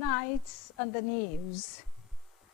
Tonight on the news,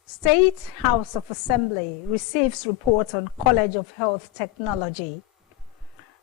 State House of Assembly receives report on College of Health Technology.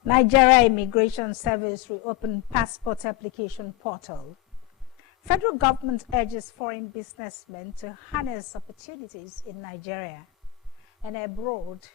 Nigeria Immigration Service reopened passport application portal. Federal government urges foreign businessmen to harness opportunities in Nigeria. And abroad,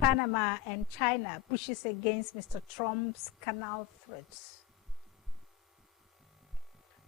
Panama and China pushes against Mr. Trump's canal threats.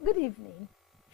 Good evening.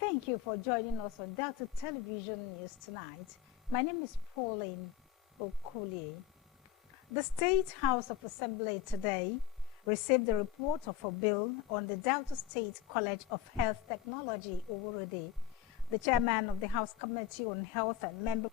Thank you for joining us on Delta Television News tonight. My name is Pauline Okulie. The State House of Assembly today received a report of a bill on the Delta State College of Health Technology, Oworode. The chairman of the House Committee on Health and member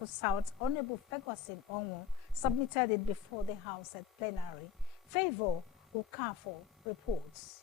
of South, Honorable Ferguson Onwo, submitted it before the House at plenary. Favor Okafo reports.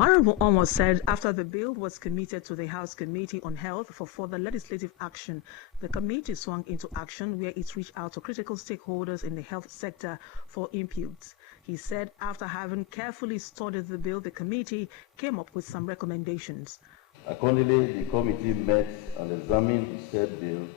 Honorable Onwo said after the bill was committed to the House Committee on Health for further legislative action, the committee swung into action where it reached out to critical stakeholders in the health sector for input. He said after having carefully studied the bill, the committee came up with some recommendations. Accordingly, the committee met and examined the said bill,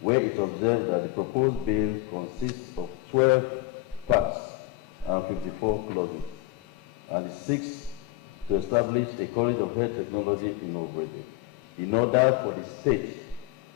where it observed that the proposed bill consists of 12 parts and 54 clauses, and it seeks to establish a College of Health Technology in Oworode in order for the state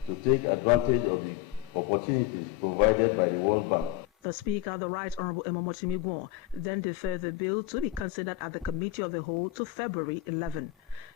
to take advantage of the opportunities provided by the World Bank. The Speaker, the Right Honorable Emomotimi Gwon, then deferred the bill to be considered at the Committee of the Whole to February 11.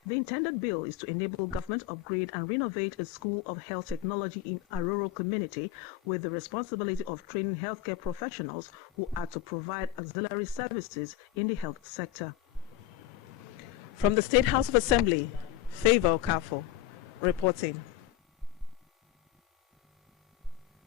The intended bill is to enable government upgrade and renovate a school of health technology in a rural community with the responsibility of training healthcare professionals who are to provide auxiliary services in the health sector. From the State House of Assembly, Favor Okafo reporting.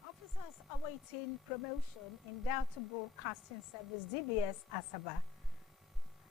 Officers awaiting promotion in Delta Broadcasting Service DBS Asaba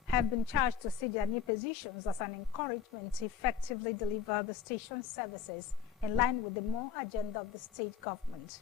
have been charged to see their new positions as an encouragement to effectively deliver the station services in line with the more agenda of the state government.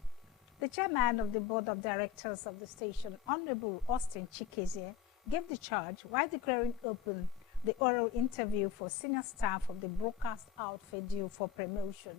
The chairman of the board of directors of the station, Honorable Austin Chikezie, gave the charge while declaring open the oral interview for senior staff of the broadcast outfit due for promotion.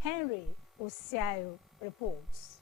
Henry Osiayo reports.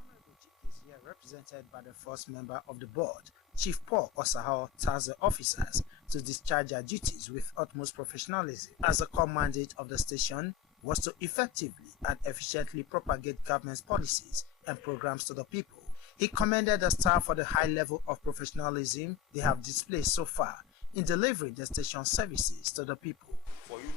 Honorable Chikezie, represented by the first member of the board, Chief Paul Osahao, tells the officers to discharge their duties with utmost professionalism, as the core mandate of the station was to effectively and efficiently propagate government's policies and programs to the people. He commended the staff for the high level of professionalism they have displayed so far in delivering the station services to the people. For you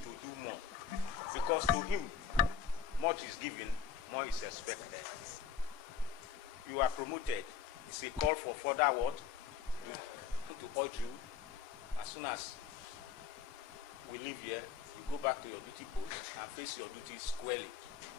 to do more, because to him, much is given, more is expected. You are promoted. It's a call for further work to urge you. As soon as we leave here, you go back to your duty post and face your duties squarely.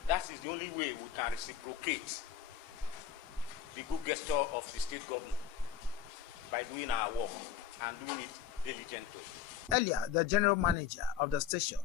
That is the only way we can reciprocate the good gesture of the state government by doing our work and doing it diligently. Earlier, the general manager of the station,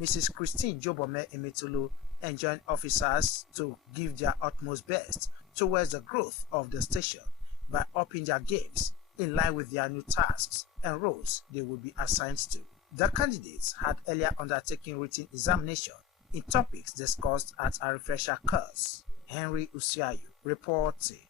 Mrs. Christine Jobome Emetulu, enjoined officers to give their utmost best towards the growth of the station by upping their games in line with their new tasks and roles they will be assigned to. The candidates had earlier undertaken written examination in topics discussed at a refresher course. Henry Usiayu reporting.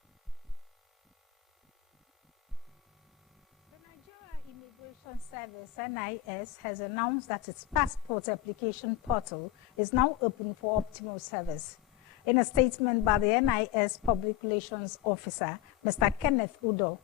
Service NIS has announced that its passport application portal is now open for optimal service. In a statement by the NIS Public Relations Officer, Mr. Kenneth Udo,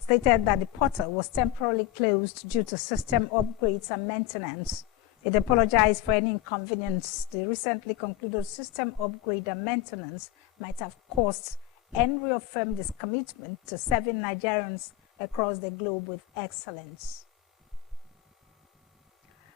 stated that the portal was temporarily closed due to system upgrades and maintenance. It apologized for any inconvenience the recently concluded system upgrade and maintenance might have caused and reaffirmed its commitment to serving Nigerians across the globe with excellence.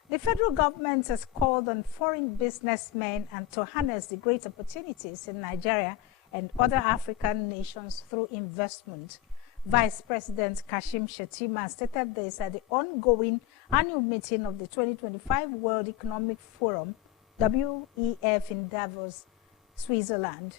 The federal government has called on foreign businessmen and to harness the great opportunities in Nigeria and other African nations through investment. Vice President Kashim Shettima stated this at the ongoing annual meeting of the 2025 World Economic Forum, WEF, in Davos, Switzerland.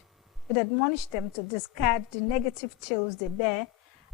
It admonished them to discard the negative tales they bear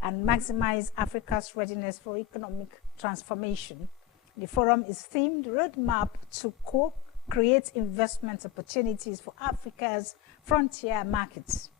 and maximize Africa's readiness for economic transformation. The forum is themed Roadmap to Co-Create Investment Opportunities for Africa's Frontier Markets.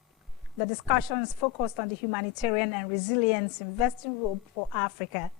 The discussions focused on the humanitarian and resilience investing role for Africa.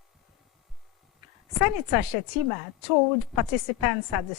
Senator Shettima told participants at the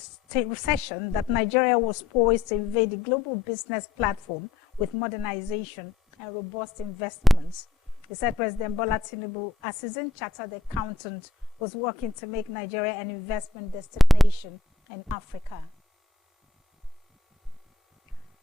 session that Nigeria was poised to invade the global business platform with modernization and robust investments. He said President Bola Tinubu, as his own chartered accountant, was working to make Nigeria an investment destination in Africa.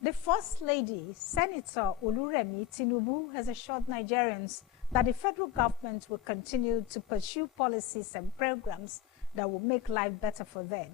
The First Lady, Senator Oluremi Tinubu, has assured Nigerians that the federal government will continue to pursue policies and programs that will make life better for them.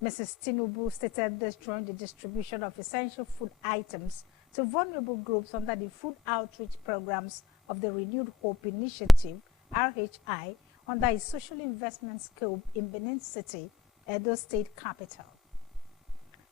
Mrs. Tinubu stated this during the distribution of essential food items to vulnerable groups under the food outreach programs of the Renewed Hope Initiative, RHI, under a social investment scope in Benin City, Edo State capital.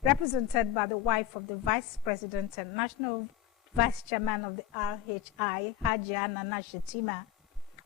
Represented by the wife of the Vice President and National Vice Chairman of the RHI, Hajia Nana Shettima,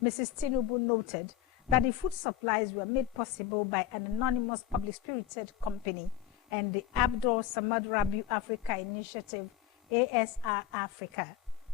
Mrs. Tinubu noted that the food supplies were made possible by an anonymous public-spirited company and the Abdul Samad Rabiu Africa Initiative, ASR Africa,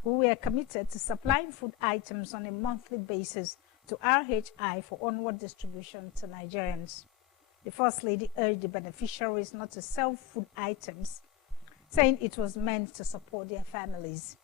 who were committed to supplying food items on a monthly basis to RHI for onward distribution to Nigerians. The First Lady urged the beneficiaries not to sell food items, saying it was meant to support their families.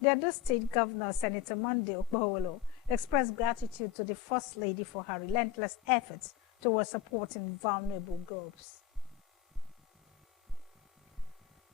The Edo State Governor, Senator Monday Okpeholo, expressed gratitude to the First Lady for her relentless efforts towards supporting vulnerable groups.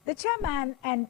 The chairman and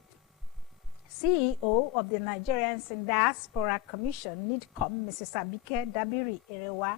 CEO of the Nigerians in Diaspora Commission, NIDCOM, Mrs. Abike Dabiri Erewa,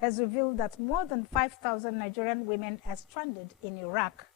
has revealed that more than 5,000 Nigerian women are stranded in Iraq.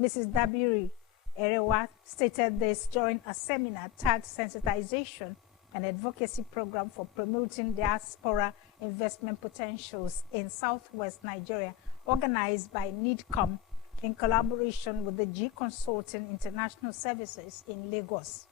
Mrs. Dabiri Erewa stated this during a seminar tagged Sensitization and Advocacy Program for Promoting Diaspora Investment Potentials in Southwest Nigeria, organized by NIDCOM in collaboration with the G Consulting International Services in Lagos.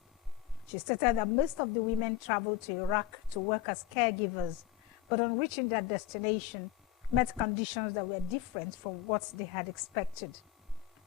She stated that most of the women traveled to Iraq to work as caregivers, but on reaching their destination, met conditions that were different from what they had expected.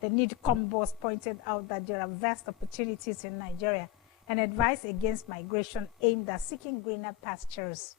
The NIDCOM boss pointed out that there are vast opportunities in Nigeria and advised against migration aimed at seeking greener pastures.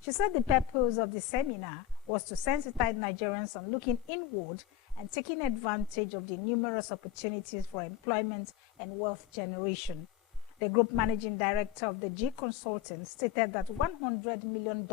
She said the purpose of the seminar was to sensitize Nigerians on looking inward and taking advantage of the numerous opportunities for employment and wealth generation. The group managing director of the G Consulting stated that $100 million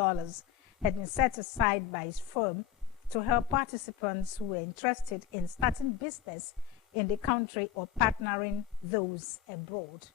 had been set aside by his firm to help participants who were interested in starting business in the country or partnering those abroad.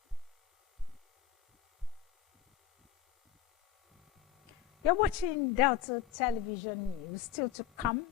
You're watching Delta Television News. Still to come,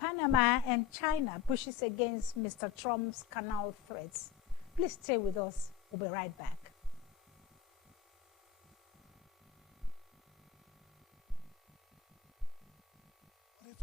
Panama and China pushes against Mr. Trump's canal threats. Please stay with us. We'll be right back.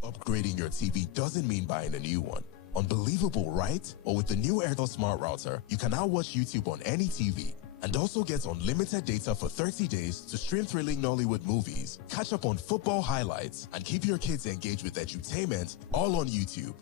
Upgrading your TV doesn't mean buying a new one. Unbelievable, right? But with the new Airtel Smart Router, you can now watch YouTube on any TV and also get unlimited data for 30 days to stream thrilling Nollywood movies, catch up on football highlights, and keep your kids engaged with edutainment all on YouTube.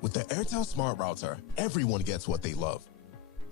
With the Airtel Smart Router, everyone gets what they love.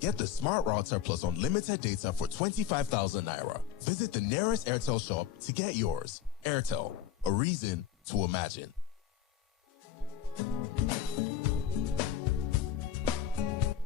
Get the Smart Router plus unlimited data for 25,000 Naira. Visit the nearest Airtel shop to get yours. Airtel, a reason to imagine.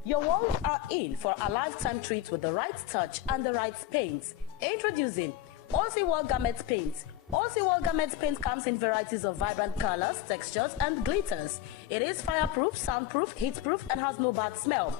Your walls are in for a lifetime treat with the right touch and the right paints. Introducing OC Wall Garments Paint. OC Wall Garments Paint comes in varieties of vibrant colors, textures, and glitters. It is fireproof, soundproof, heatproof, and has no bad smell.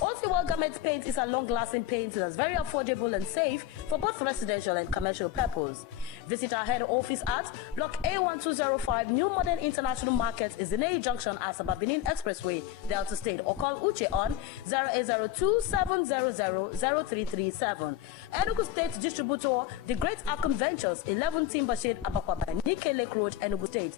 OC Wall Garments Paint is a long-lasting paint that's very affordable and safe for both residential and commercial purpose. Visit our head office at Block A1205 New Modern International Market is in A Junction, Asaba Benin Expressway, Delta State, or call Uche on 0802-700-0337. Enugu State Distributor, The Great Akon Ventures, 11 Timbershade, Abakwaba, Nike Lake Road, Enugu State.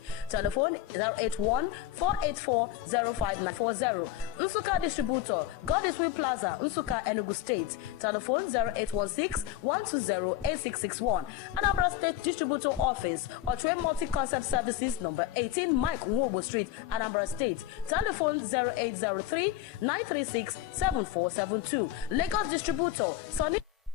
Telephone 081-484-05940. Nsuka Distributor, God is Sweet Plaza, Nsukka, Enugu State. Telephone 0816-120-8661. Anambra State Distributor Office, Otwe Multi-Concept Services, number 18, Mike Nwobo Street, Anambra State. Telephone 0803-936-7472. Lagos Distributor, Sonny.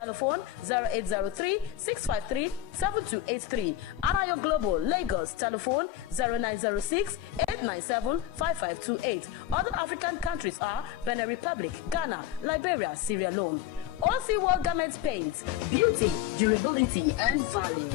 Telephone 0803-653-7283. Arayo Global, Lagos. Telephone 0906-897-5528. Other African countries are Benin Republic, Ghana, Liberia, Sierra Leone. OC World Garment Paints, beauty, durability, and value.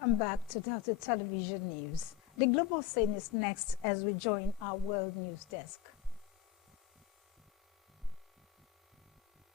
Welcome back to Delta Television News. The global scene is next as we join our World News Desk.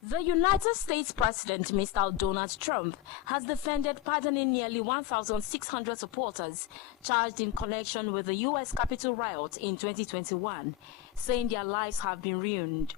The United States President, Mr. Donald Trump, has defended pardoning nearly 1,600 supporters charged in connection with the U.S. Capitol riot in 2021, saying their lives have been ruined.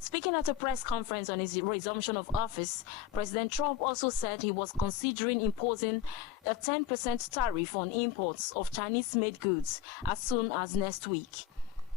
Speaking at a press conference on his resumption of office, President Trump also said he was considering imposing a 10% tariff on imports of Chinese-made goods as soon as next week.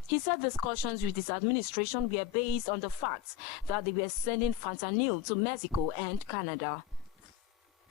He said discussions with his administration were based on the fact that they were sending fentanyl to Mexico and Canada.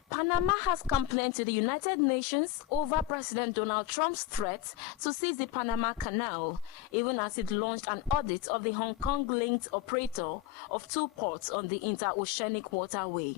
Panama has complained to the United Nations over President Donald Trump's threat to seize the Panama Canal, even as it launched an audit of the Hong Kong-linked operator of two ports on the interoceanic waterway.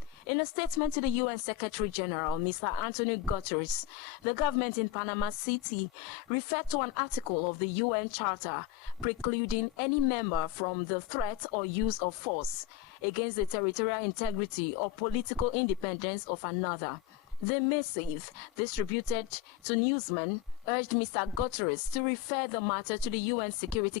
In a statement to the UN Secretary General, Mr. Antonio Guterres, the government in Panama City referred to an article of the UN Charter precluding any member from the threat or use of force against the territorial integrity or political independence of another. The missive, distributed to newsmen, urged Mr. Guterres to refer the matter to the UN Security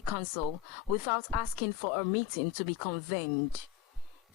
Council without asking for a meeting to be convened.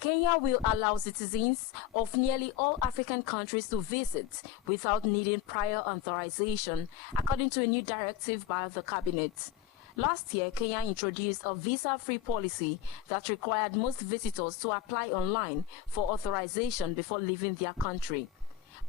Kenya will allow citizens of nearly all African countries to visit without needing prior authorization, according to a new directive by the cabinet. Last year, Kenya introduced a visa-free policy that required most visitors to apply online for authorization before leaving their country.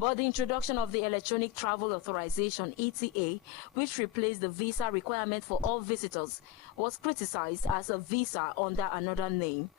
But the introduction of the Electronic Travel Authorization (ETA), which replaced the visa requirement for all visitors, was criticized as a visa under another name.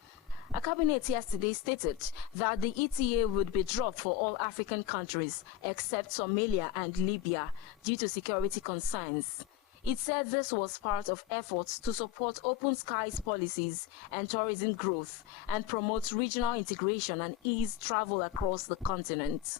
A cabinet yesterday stated that the ETA would be dropped for all African countries except Somalia and Libya due to security concerns. It said this was part of efforts to support open skies policies and tourism growth and promote regional integration and ease travel across the continent.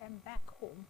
And back home,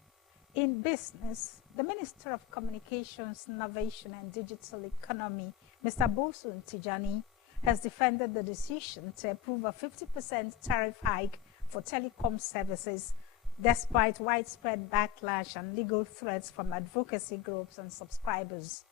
in business, the Minister of Communications, Innovation and Digital Economy, Mr. Bosun Tijani, has defended the decision to approve a 50% tariff hike for telecom services, despite widespread backlash and legal threats from advocacy groups and subscribers.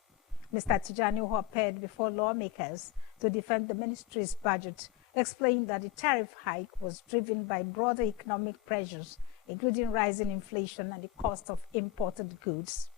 Mr. Tijani, who appeared before lawmakers to defend the ministry's budget, explained that the tariff hike was driven by broader economic pressures, including rising inflation and the cost of imported goods.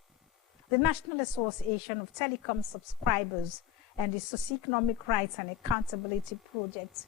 The National Association of Telecom Subscribers and the Socioeconomic Rights and Accountability Project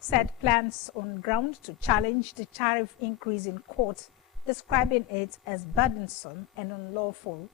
said plans on ground to challenge the tariff increase in court, describing it as burdensome and unlawful.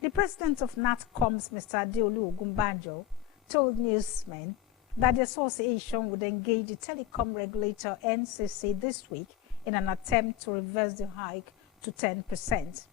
The president of NATCOMS, Mr. Adeolu Ogunbanjo, told newsmen that the association would engage the telecom regulator NCC this week in an attempt to reverse the hike to 10%.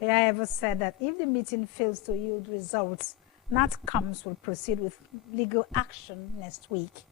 He however said that if the meeting fails to yield results, NATCOMS will proceed with legal action next week.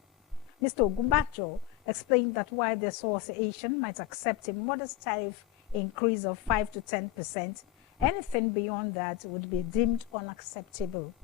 Mr. Ogunbanjo explained that while the association might accept a modest tariff increase of 5 to 10%, anything beyond that would be deemed unacceptable.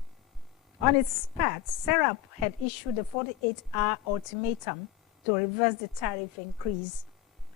On its part, SERAP had issued a 48-hour ultimatum to reverse the tariff increase.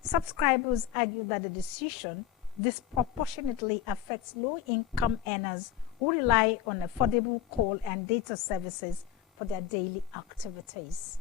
Subscribers argued that the decision disproportionately affects low-income earners who rely on affordable call and data services for their daily activities.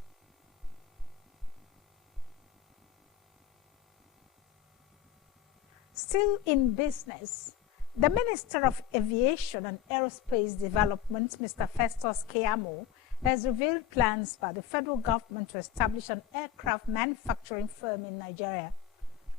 Still in business, the Minister of Aviation and Aerospace Development, Mr. Festus Keyamo, has revealed plans by the federal government to establish an aircraft manufacturing firm in Nigeria.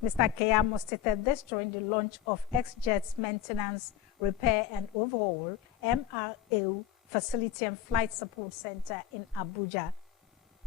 Mr. Keyamo stated this during the launch of X-Jet's Maintenance, Repair and Overhaul (MRO) Facility and Flight Support Center in Abuja.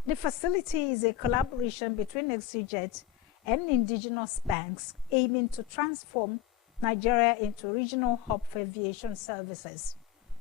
The facility is a collaboration between X-Jet and indigenous banks aiming to transform Nigeria into a regional hub for aviation services.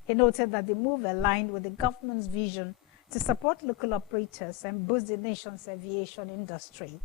He noted that the move aligned with the government's vision to support local operators and boost the nation's aviation industry.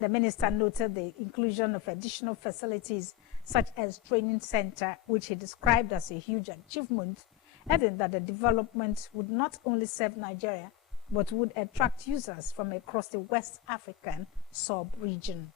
The minister noted the inclusion of additional facilities such as training center, which he described as a huge achievement, adding that the development would not only serve Nigeria, but would attract users from across the West African sub-region.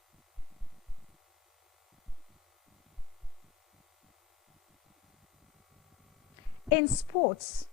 In sports,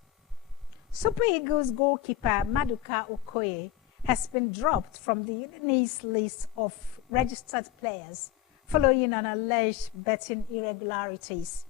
Super Eagles goalkeeper Maduka Okoye has been dropped from the Udinese list of registered players following an alleged betting irregularities.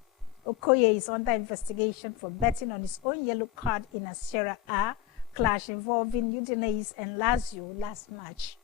Okoye is under investigation for betting on his own yellow card in a Serie A clash involving Udinese and Lazio last March.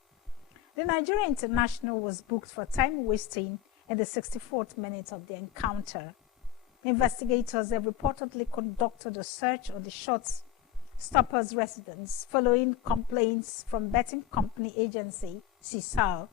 The Nigerian international was booked for time wasting in the 64th minute of the encounter. Investigators have reportedly conducted a search on the shot stopper's residence following complaints from betting company agency Sisal.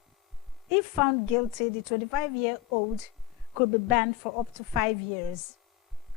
If found guilty, the 25-year-old could be banned for up to 5 years.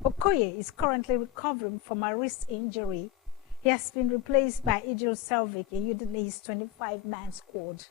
Okoye is currently recovering from a wrist injury. He has been replaced by Ejil Selvik, a Udinese 25-man squad.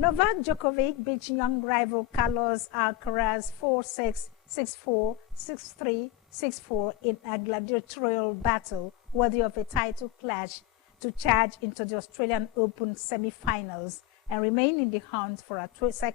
Novak Djokovic beat young rival Carlos Alcaraz 4-6, 6-4, 6-3, 6-4 in a gladiatorial battle worthy of a title clash to charge into the Australian Open semi-finals and remain in the hunt for a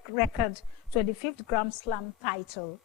record 25th Grand Slam title.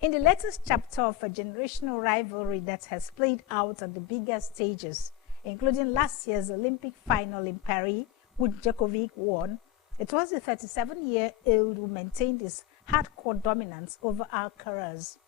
In the latest chapter of a generational rivalry that has played out on the biggest stages, including last year's Olympic final in Paris, which Djokovic won, it was the 37-year-old who maintained his hardcore dominance over Alcaraz.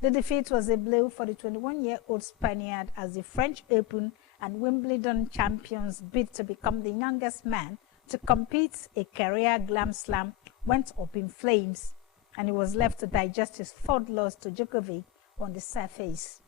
The defeat was a blow for the 21-year-old Spaniard as the French Open and Wimbledon champions bid to become the youngest man to compete a career Grand Slam went up in flames, and he was left to digest his third loss to Djokovic on the surface.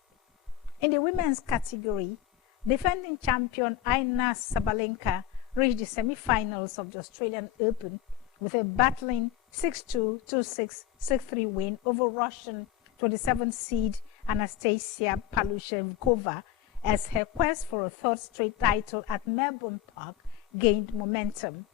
In the women's category, defending champion Aryna Sabalenka reached the semi-finals of the Australian Open with a battling 6-2, 2-6, 6-3 win over Russian 27th seed Anastasia Pavlyuchenkova as her quest for a third straight title at Melbourne Park gained momentum.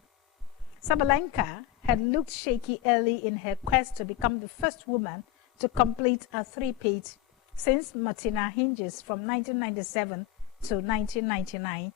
Sabalenka had looked shaky early in her quest to become the first woman to complete a three-peat since Martina Hingis from 1997 to 1999,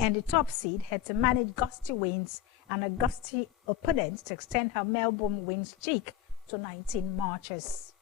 and the top seed had to manage gusty winds and a gusty opponent to extend her Melbourne win streak to 19 matches.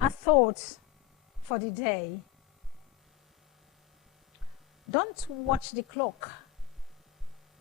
A thought for the day. Don't watch the clock.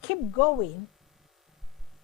Keep going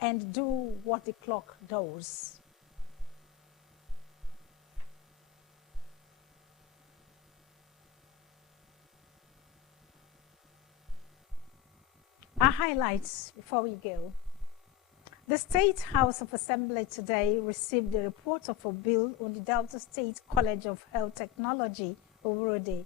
and do what the clock does. Our highlights before we go. The State House of Assembly today received the report of a bill on the Delta State College of Health Technology, Owerode.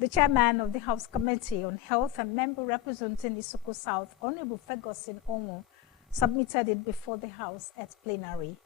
The chairman of the House Committee on Health and member representing Isoko South, Honorable Ferguson Onwo, submitted it before the House at plenary.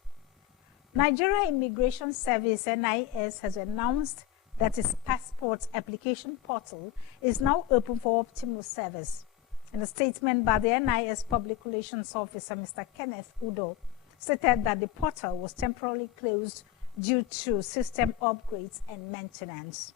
Nigeria Immigration Service, NIS, has announced that its passport application portal is now open for optimal service. In a statement by the NIS Public Relations Officer, Mr. Kenneth Udo, stated that the portal was temporarily closed due to system upgrades and maintenance.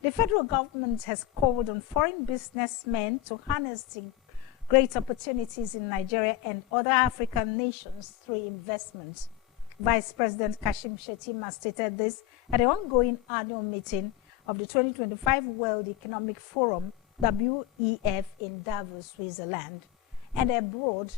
The federal government has called on foreign businessmen to harness the great opportunities in Nigeria and other African nations through investment. Vice President Kashim Shettima stated this at the ongoing annual meeting of the 2025 World Economic Forum, WEF, in Davos, Switzerland. And abroad,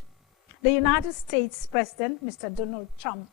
the United States President, Mr. Donald Trump,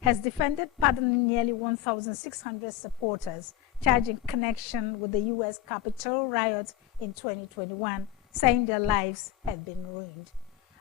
has defended pardoning nearly 1,600 supporters charged in connection with the U.S. Capitol riot in 2021, saying their lives have been ruined.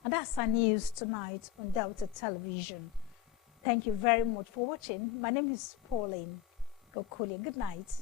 And that's our news tonight on Delta Television. Thank you very much for watching. My name is Pauline Okulia. Good night.